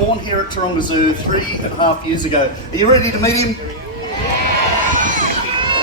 born here at Toranga Zoo 3.5 years ago. Are you ready to meet him?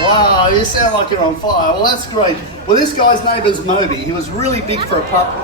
Wow, you sound like you're on fire. Well, that's great. Well, this guy's name is Moby. He was really big for a pup,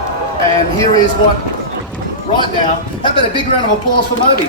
and here is one right now. How about a big round of applause for Moby?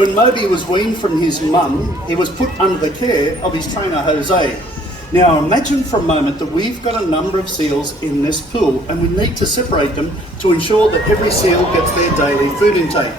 When Moby was weaned from his mum, he was put under the care of his trainer, Jose. Now imagine for a moment that we've got a number of seals in this pool, and we need to separate them to ensure that every seal gets their daily food intake.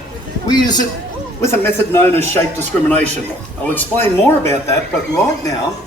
We use it with a method known as shape discrimination. I'll explain more about that, but right now,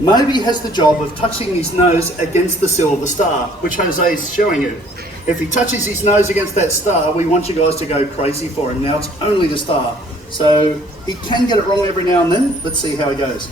Moby has the job of touching his nose against the silver star, which Jose is showing you. If he touches his nose against that star, we want you guys to go crazy for him. Now it's only the star, so he can get it wrong every now and then. Let's see how he goes.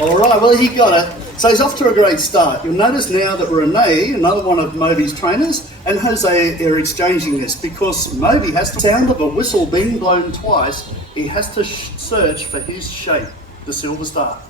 All right, well, he got it. So he's off to a great start. You'll notice now that Renee, another one of Moby's trainers, and Jose are exchanging this because Moby has the sound of a whistle being blown twice. He has to search for his shape, the silver star.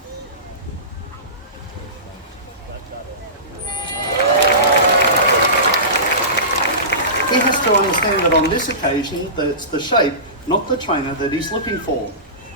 He has to understand that on this occasion that it's the shape, not the trainer, that he's looking for.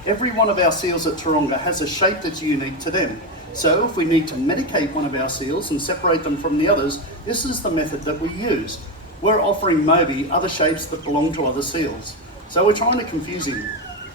Every one of our seals at Toranga has a shape that's unique to them. So if we need to medicate one of our seals and separate them from the others, this is the method that we use. We're offering Moby other shapes that belong to other seals. So we're trying to confuse him.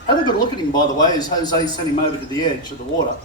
Have a good look at him, by the way, as Jose sent him over to the edge of the water.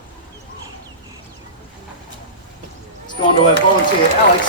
It's gone to our volunteer, Alex.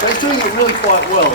So he's doing it really quite well.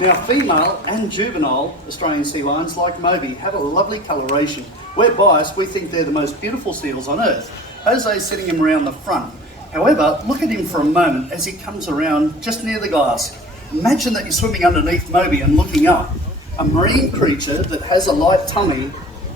Now, female and juvenile Australian sea lions like Moby have a lovely coloration. We're biased, we think they're the most beautiful seals on earth. Jose's setting him around the front. However, look at him for a moment as he comes around just near the glass. Imagine that you're swimming underneath Moby and looking up. A marine creature that has a light tummy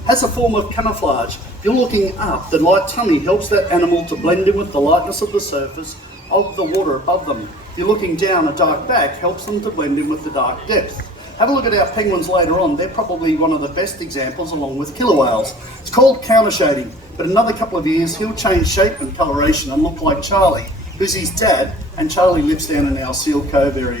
has a form of camouflage. If you're looking up, the light tummy helps that animal to blend in with the lightness of the surface of the water above them. If you're looking down, a dark back helps them to blend in with the dark depth. Have a look at our penguins later on. They're probably one of the best examples along with killer whales. It's called counter shading, but in another couple of years he'll change shape and coloration and look like Charlie, who's his dad, and Charlie lives down in our Seal Cove area.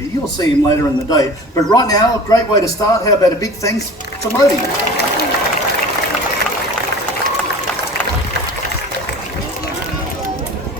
You'll see him later in the day. But right now, a great way to start. How about a big thanks to Moby?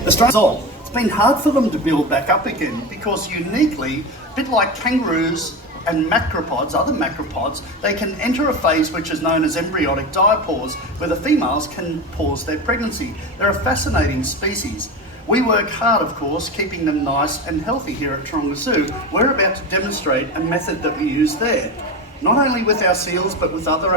Australia's it's been hard for them to build back up again because uniquely, a bit like kangaroos and macropods, other macropods, they can enter a phase which is known as embryonic diapause, where the females can pause their pregnancy. They're a fascinating species. We work hard, of course, keeping them nice and healthy here at Toranga Zoo. We're about to demonstrate a method that we use there. Not only with our seals, but with other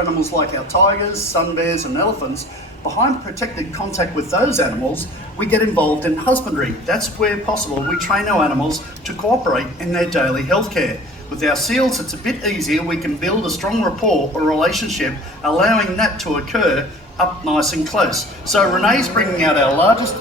animals like our tigers, sun bears and elephants. Behind protected contact with those animals, we get involved in husbandry. That's where possible. We train our animals to cooperate in their daily health care. With our seals, it's a bit easier. We can build a strong rapport or relationship, allowing that to occur up nice and close. So Renee's bringing out our largest,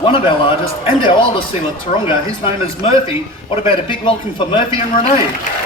one of our largest, and our oldest seal at Toranga. His name is Murphy. What about a big welcome for Murphy and Renee?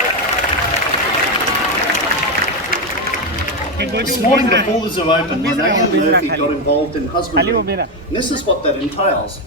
This morning before the zoo opened, Renee and Murphy got involved in husbandry. And this is what that entails.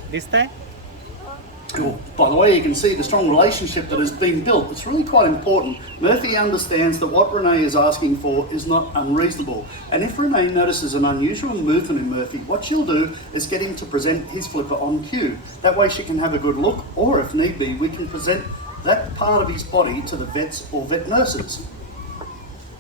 Oh, by the way, you can see the strong relationship that has been built. It's really quite important. Murphy understands that what Renee is asking for is not unreasonable. And if Renee notices an unusual movement in Murphy, what she'll do is get him to present his flipper on cue. That way she can have a good look, or if need be, we can present that part of his body to the vets or vet nurses.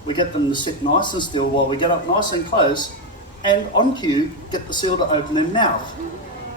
We get them to sit nice and still while we get up nice and close, and on cue, get the seal to open their mouth.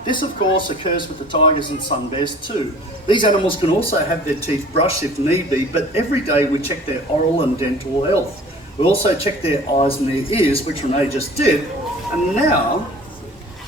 This, of course, occurs with the tigers and sun bears too. These animals can also have their teeth brushed if need be, but every day we check their oral and dental health. We also check their eyes and their ears, which Renee just did, and now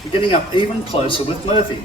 we're getting up even closer with Murphy.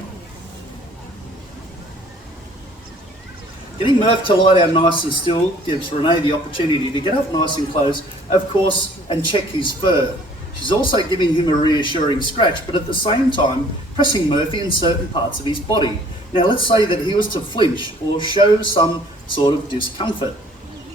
Getting Murph to lie down nice and still gives Renee the opportunity to get up nice and close, of course, and check his fur. She's also giving him a reassuring scratch, but at the same time pressing Murphy in certain parts of his body. Now let's say that he was to flinch or show some sort of discomfort.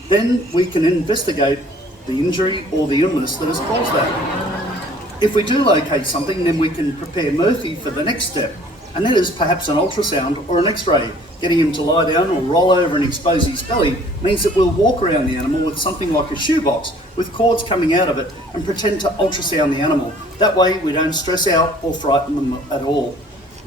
Then we can investigate the injury or the illness that has caused that. If we do locate something, then we can prepare Murphy for the next step, and that is perhaps an ultrasound or an x-ray. Getting him to lie down or roll over and expose his belly means that we'll walk around the animal with something like a shoebox with cords coming out of it and pretend to ultrasound the animal. That way we don't stress out or frighten them at all.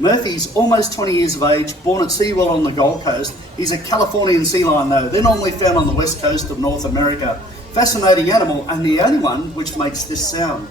Murphy's almost 20 years of age, born at Sewell on the Gold Coast. He's a Californian sea lion though. They're normally found on the west coast of North America. Fascinating animal, and the only one which makes this sound.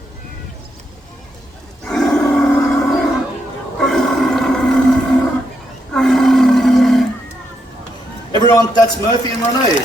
Everyone, that's Murphy and Renee.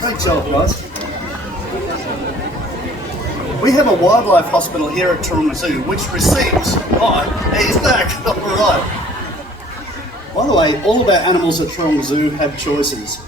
Great job, guys. We have a wildlife hospital here at Toranga Zoo which receives... Oh, he's back. All right. By the way, all of our animals at Toranga Zoo have choices,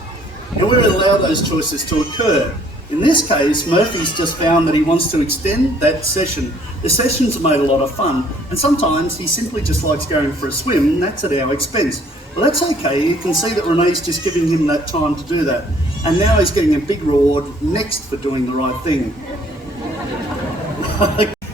and we allow those choices to occur. In this case, Murphy's just found that he wants to extend that session. The sessions are made a lot of fun, and sometimes he simply just likes going for a swim, and that's at our expense. Well, that's okay. You can see that Renee's just giving him that time to do that, and now he's getting a big reward next for doing the right thing.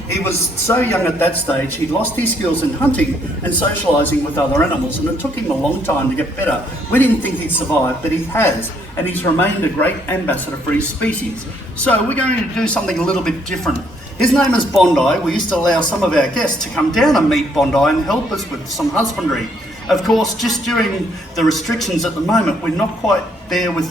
He was so young at that stage, he'd lost his skills in hunting and socialising with other animals, and it took him a long time to get better. We didn't think he'd survive, but he has, and he's remained a great ambassador for his species. So we're going to do something a little bit different. His name is Bondi. We used to allow some of our guests to come down and meet Bondi and help us with some husbandry. Of course, just during the restrictions at the moment, we're not quite there with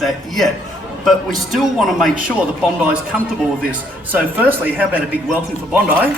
that yet. But we still want to make sure that Bondi's comfortable with this. So firstly, how about a big welcome for Bondi?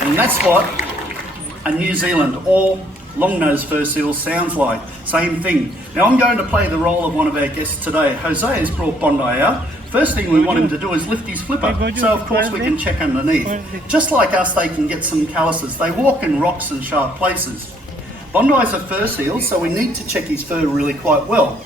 And that's what a New Zealand or long-nosed fur seal sounds like. Same thing. Now I'm going to play the role of one of our guests today. Jose has brought Bondi out. First thing we want him to do is lift his flipper. So of course we can check underneath. Just like us, they can get some calluses. They walk in rocks and sharp places. Bondi's a fur seal, so we need to check his fur really quite well.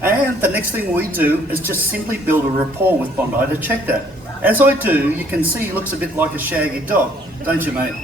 And the next thing we do is just simply build a rapport with Bondi to check that. As I do, you can see he looks a bit like a shaggy dog, don't you, mate?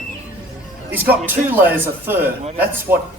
He's got 2 layers of fur. That's what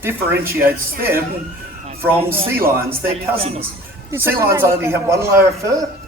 differentiates them from sea lions, they're cousins. Sea lions only have 1 layer of fur.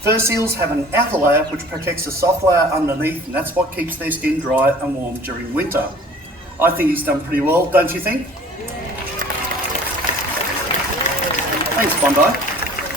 Fur seals have an outer layer which protects a soft layer underneath, and that's what keeps their skin dry and warm during winter. I think he's done pretty well, don't you think? Thanks, Bondi.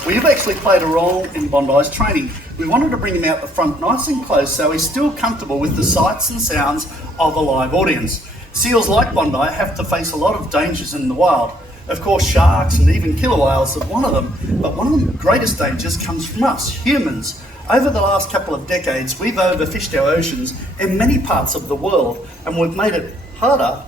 We've actually played a role in Bondi's training. We wanted to bring him out the front nice and close so he's still comfortable with the sights and sounds of a live audience. Seals like Bondi have to face a lot of dangers in the wild. Of course, sharks and even killer whales are one of them, but one of the greatest dangers comes from us, humans. Over the last couple of decades, we've overfished our oceans in many parts of the world, and we've made it harder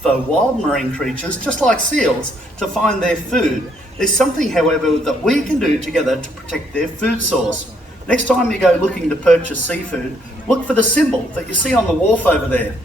for wild marine creatures, just like seals, to find their food. There's something, however, that we can do together to protect their food source. Next time you go looking to purchase seafood, look for the symbol that you see on the wharf over there.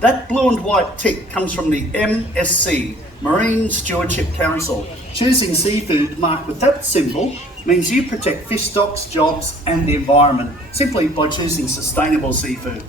That blue and white tick comes from the MSC, Marine Stewardship Council. Choosing seafood marked with that symbol means you protect fish stocks, jobs and the environment simply by choosing sustainable seafood.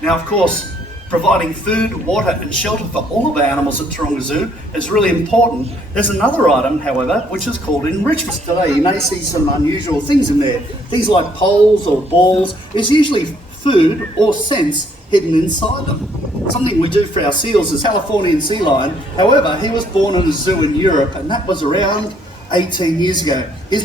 Now, of course, providing food, water and shelter for all of our animals at Toranga Zoo is really important. There's another item, however, which is called enrichment. Today you may see some unusual things in there. Things like poles or balls. There's usually food or scents hidden inside them. Something we do for our seals is Californian sea lion. However, he was born in a zoo in Europe, and that was around 18 years ago. His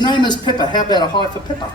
name is Pepper. How about a hi for Pepper?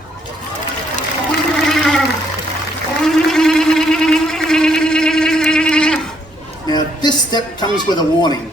Now, this step comes with a warning.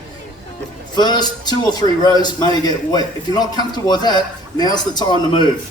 The first 2 or 3 rows may get wet. If you're not comfortable with that, now's the time to move.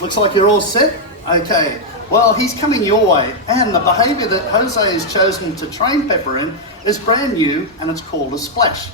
Looks like you're all set? Okay. Well, he's coming your way, and the behaviour that Jose has chosen to train Pepper in is brand new, and it's called a splash.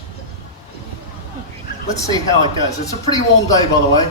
Let's see how it goes. It's a pretty warm day, by the way.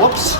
Whoops.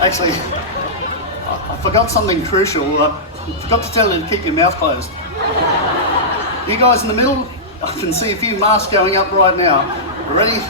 Actually, I forgot something crucial. I forgot to tell you to keep your mouth closed. You guys in the middle, I can see a few masks going up right now. Ready?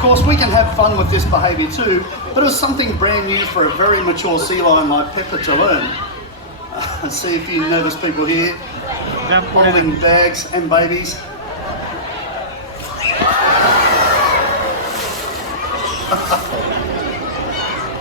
course, we can have fun with this behaviour too, but it was something brand new for a very mature sea lion like Pepper to learn. I see a few nervous people here, holding bags and babies.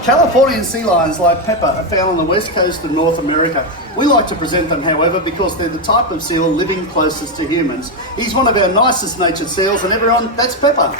Californian sea lions like Pepper are found on the west coast of North America. We like to present them, however, because they're the type of seal living closest to humans. He's one of our nicest natured seals, and everyone, that's Pepper.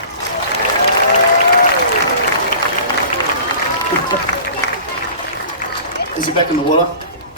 Is he back in the water?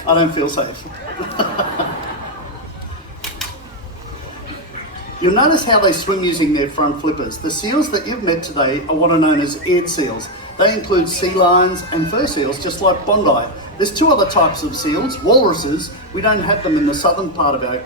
I don't feel safe. You'll notice how they swim using their front flippers. The seals that you've met today are what are known as aired seals. They include sea lions and fur seals, just like Bondi. There's two other types of seals, walruses. We don't have them in the southern part of our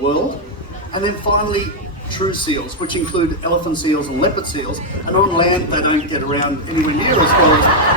world. And then finally, true seals, which include elephant seals and leopard seals. And on land, they don't get around anywhere near as well as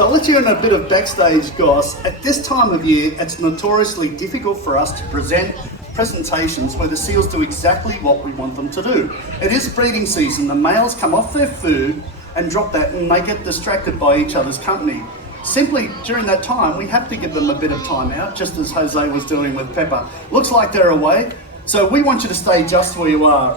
So I'll let you in a bit of backstage goss. At this time of year, it's notoriously difficult for us to present presentations where the seals do exactly what we want them to do. It is breeding season. The males come off their food and drop that, and they get distracted by each other's company. Simply, during that time, we have to give them a bit of time out, just as Jose was doing with Pepper. Looks like they're away. So we want you to stay just where you are.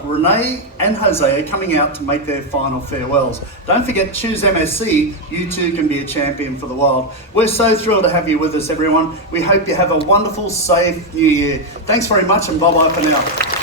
Renee and Jose are coming out to make their final farewells. Don't forget, choose MSC. You too can be a champion for the wild. We're so thrilled to have you with us, everyone. We hope you have a wonderful, safe new year. Thanks very much, and bye-bye for now.